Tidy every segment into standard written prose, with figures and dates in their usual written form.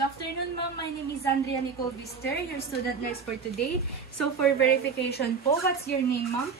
Good afternoon, ma'am. My name is Andrea Nicole Bister, your student nurse for today. So, for verification po, what's your name, ma'am?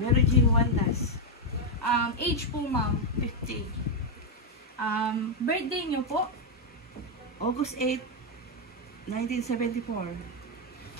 Mary Jean Wandas. Age po, ma'am? 50. Birthday niyo po? August 8, 1974.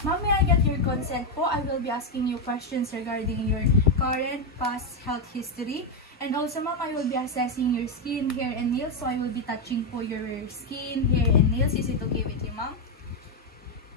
Ma'am, may I get your consent po? I will be asking you questions regarding your current, past health history. And also, ma'am, I will be assessing your skin, hair, and nails. So, I will be touching po your skin, hair, and nails. Is it okay with you, ma'am?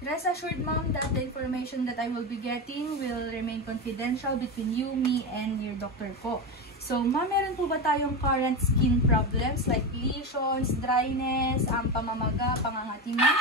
Rest assured, ma'am, that the information that I will be getting will remain confidential between you, me, and your doctor po. So, ma'am, meron po ba tayong current skin problems like lesions, dryness, pamamaga, pangangati, ma'am?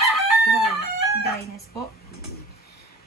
Dryness po.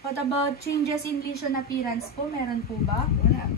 What about changes in lesion appearance po? Meron po ba? Wala.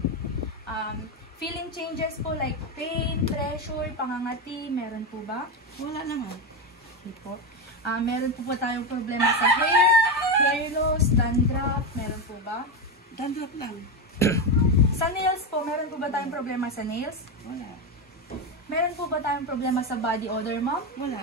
Feeling changes po like pain, pressure, pangangati, meron po ba? Wala naman. Okay po. Meron po ba tayong problema sa hair loss, dandruff, meron po ba? Dandruff lang. Sa nails po, meron po ba tayong problema sa nails? Wala. Meron po ba tayong problema sa body odor, ma'am? Wala.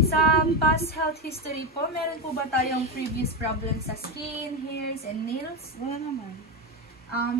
Sa past health history po, meron po ba tayong previous problems sa skin, hairs, and nails? Wala naman.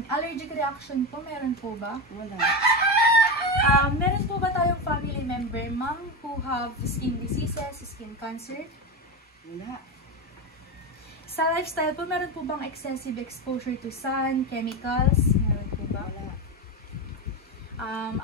Allergic reaction po, meron po ba? Wala. Meron po ba tayong family member, ma'am, who have skin diseases, skin cancer? Wala. Sa lifestyle po, meron po bang excessive exposure to sun, chemicals? Meron po ba? Wala.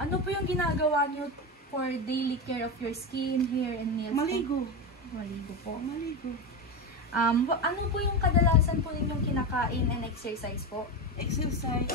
Ano po yung ginagawa nyo for daily care of your skin, hair, and nails? Maligo. Maligo po. Maligo. Ano po yung kadalasan po ninyong kinakain and exercise po? Exercise.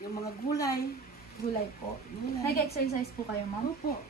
Yung mga gulay. Gulay po. Gulay. Nag-exercise po kayo, ma'am? Opo.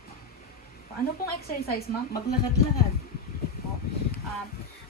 Ano pong exercise, ma'am? Maglakad-lakad.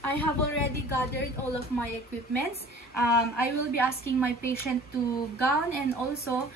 I have already gathered all of my equipments. I will be asking my patient to gown, and also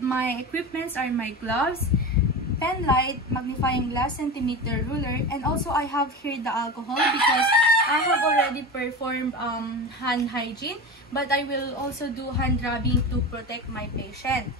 my equipments are my gloves, pen light, magnifying glass, centimeter ruler, and also I have here the alcohol because I have already performed hand hygiene, but I will also do hand rubbing to protect my patient.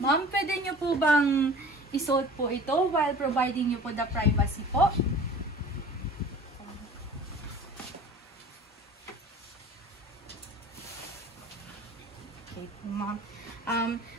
Ma'am, pwede nyo po bang isuot po ito while providing nyo po the privacy po? Okay po, ma'am.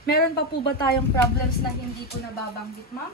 Meron pa po ba tayong problems na hindi po nababanggit, ma'am?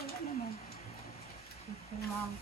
Wala naman. Okay po, ma'am.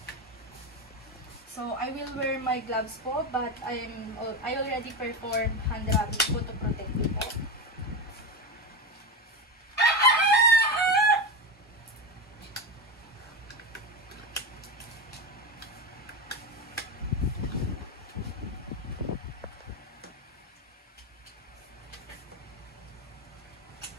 So, I will wear my gloves po, but I already performed hand rubbing po to protect you po.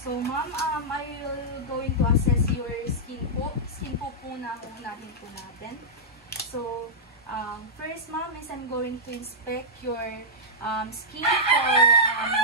So, ma'am, I will going to assess your skin po. Skin po na unahin po natin. So, first, ma'am, is I'm going to inspect your skin for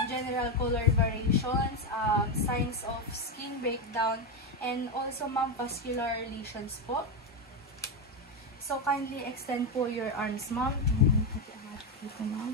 general color variations, signs of skin breakdown, and also, ma'am, vascular lesions po. So, kindly extend po your arms, ma'am. Dito, ma'am.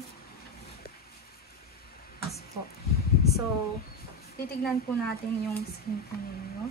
Yes po. So, titignan po natin yung skin po ninyo.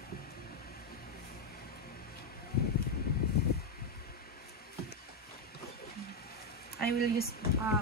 I will use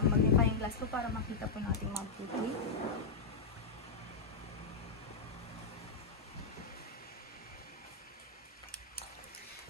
magnifying glass po para makita po natin mabuti.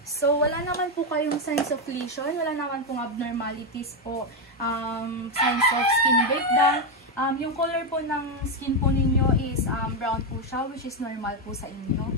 So, wala naman po kayong signs of lesion, wala naman pong abnormalities po, signs of skin breakdown. Yung color po ng skin po ninyo is brown po siya, which is normal po sa inyo.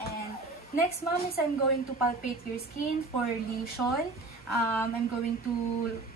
And next, ma'am, is I'm going to palpate your skin for lesion. I'm going to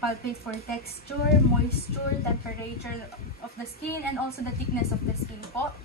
palpate for texture, moisture, temperature of the skin, and also the thickness of the skin po.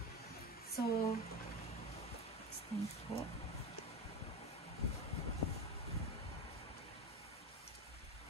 So, skin po.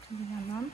Sige na, ma'am.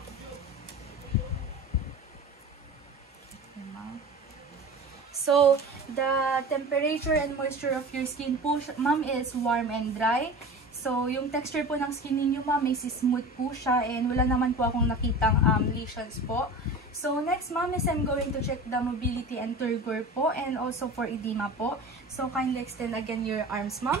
So, the temperature and moisture of your skin po, ma'am, is warm and dry. So, yung texture po ng skin ninyo, ma'am, is smooth po siya and wala naman po akong nakitang lesions po. So, next, ma'am, is I'm going to check the mobility and turgor po and also for edema po. So, kindly extend again your arms, ma'am.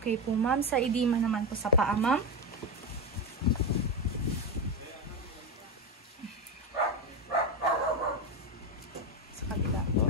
Okay po, ma'am. Sa edema naman po sa paa, ma'am. Sa kabila po.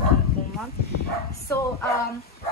Okay po, ma'am. So,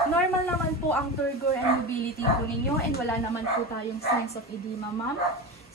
normal naman po ang turgor and mobility po ninyo and wala naman po tayong signs of edema, ma'am.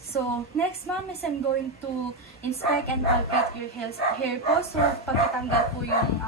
So, next, ma'am, is I'm going to inspect and palpate your hair po. So, pagkitanggal po yung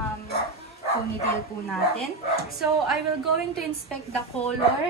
ponytail po natin. So, I will going to inspect the color,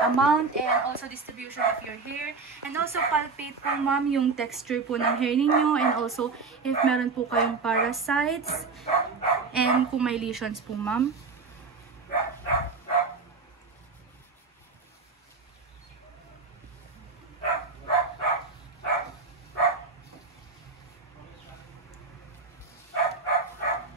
amount, and also distribution of your hair. And also palpate po, ma'am, yung texture po ng hair ninyo. And also, if meron po kayong parasites. And kung may lesions po, ma'am.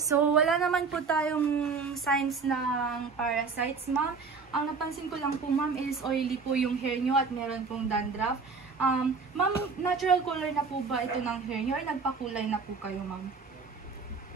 So, wala naman po tayong signs ng parasites, ma'am. Ang napansin ko lang po, ma'am, is oily po yung hair nyo at meron pong dandruff. Ma'am, natural color na po ba ito ng hair nyo or nagpakulay na po kayo, ma'am?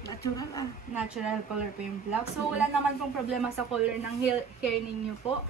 Natural Natural color po yung black. So, wala naman pong problema sa color ng hair ninyo po.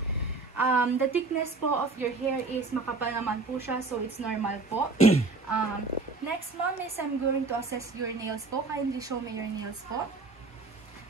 The thickness po of your hair is makapal naman po siya, so it's normal po. Next, ma'am, is I'm going to assess your nails po. Kindly show me your nails po.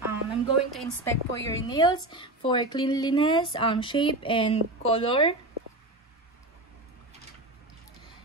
I'm going to inspect po your nails for cleanliness, shape, and color.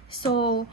So,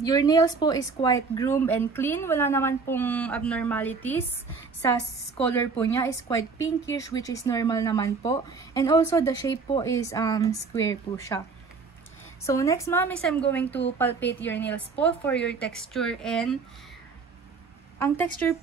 your nails po is quite groomed and clean. Wala naman pong abnormalities. Sa color po niya is quite pinkish, which is normal naman po. And also, the shape po is square po siya. So, next, ma'am, is I'm going to palpate your nails po for your texture. And ang texture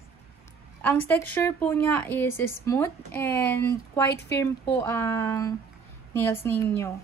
po niya is smooth and quite firm po ang nails ninyo.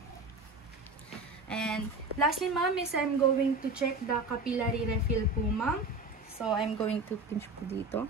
And lastly, ma'am, is I'm going to check the capillary refill po, ma'am. So, I'm going to pinch po dito.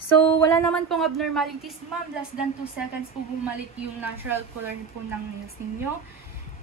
So, wala naman pong abnormalities, ma'am. Less than 2 seconds po bumalik yung natural color po ng nails ninyo.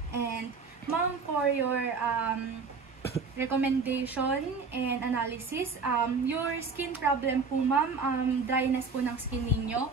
And, ma'am, for your recommendation and analysis, your skin problem po, ma'am, dryness po ng skin ninyo.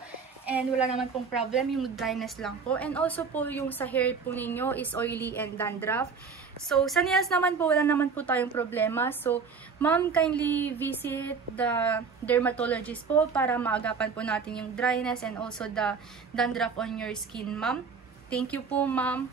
And wala naman pong problem, yung dryness lang po. And also po, yung sa hair po ninyo is oily and dandruff. So, sa nails naman po, wala naman po tayong problema. So, ma'am, kindly visit the dermatologist po para maagapan po natin yung dryness and also the dandruff on your skin, ma'am. Thank you po, ma'am.